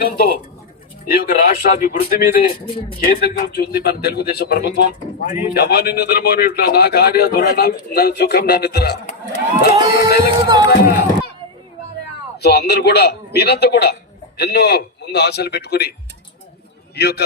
వేగంతో ఈ యొక్క రాష్ట్ర అభివృద్ధి మీదే కేంద్రీకరించి ఉంది మన తెలుగుదేశం ప్రభుత్వం. ఎవరిని నిద్రపోయినట్లు నా కార్య నా సుఖం నా నిద్ర. సో అందరు కూడా మీరంతా కూడా ఎన్నో ముందు ఆశలు పెట్టుకుని ఈ యొక్క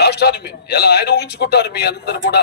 రాష్ట్రాన్ని ఎలా ఆయన ఊహించుకుంటారు. మీ అందరు కూడా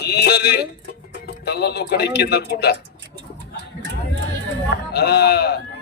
అందరి తలలో కూడా ఎక్కిందనుకుంటా.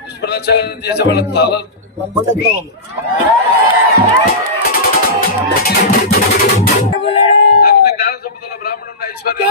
దుష్ప్రచారం చేసే వాళ్ళ తల జ్ఞాన సంపదలో బ్రాహ్మణున్న ఐశ్వర్య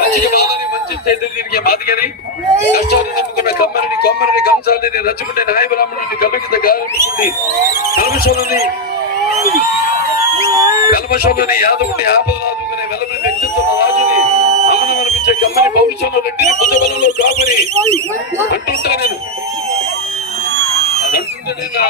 మంచిగా బాధని మంచి చేతులు తిరిగే బాధగాని కష్టాన్ని నమ్ముకున్న కమ్మరిని కొమ్మరిని కంసాలని రచ్చుకుంటే నాయ బ్రాహ్మణుని కలుగిత గాలిని కల్మషంలోని యాదవుని ఆపదలాదుకునే వెలబడి వ్యక్తిత్వం రాజుని అమనం అనిపించే కమ్మని పౌరుషంలో రెడ్డిని భుజబలంలో కాపుని అంటుంటా నేను. అది అంటుంటేనే నా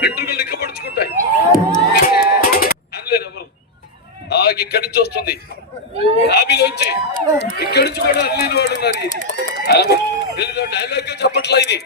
వెంట్రుకలు నిక్కపడుచుకుంటాయి. అనలేరు ఎవరు. ఇక్కడి నుంచి వస్తుంది రాబీలోంచి, ఇక్కడి నుంచి కూడా అనలేని వాడు ఉన్నారు. ఇది డైలాగ్ చెప్పట్లా. ఇది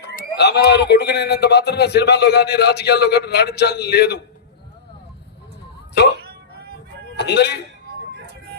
రామగారు కొడుకునేంత మాత్రం సినిమాల్లో కానీ రాజకీయాల్లో కానీ రాణించాలని లేదు. సో అందరి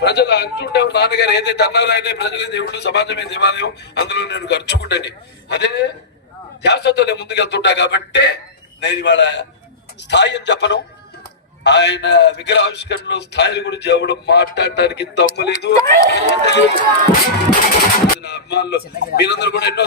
ప్రజలు అంటుంటే నాన్నగారు ఏదైతే అన్నారో ఆయన ప్రజలే దేవుడు, సమాజమే దేవాలయం, అందులో నేను ఖర్చుకుంటాను. అదే ధ్యాసతో నేను ముందుకెళ్తుంటా కాబట్టి నేను ఇవాళ స్థాయి అని చెప్పను. ఆయన విగ్రహావిష్కరణలో స్థాయిల గురించి ఎవడం మాట్లాడటానికి తమ్మలేదు. నా అభిమానులు మీరందరూ కూడా ఎన్నో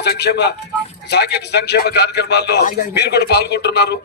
సాంఘిక సంక్షేమ కార్యక్రమాల్లో మీరు కూడా పాల్గొంటున్నారు.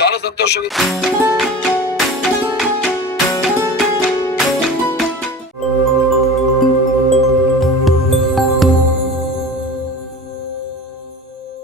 చాలా సంతోషంగా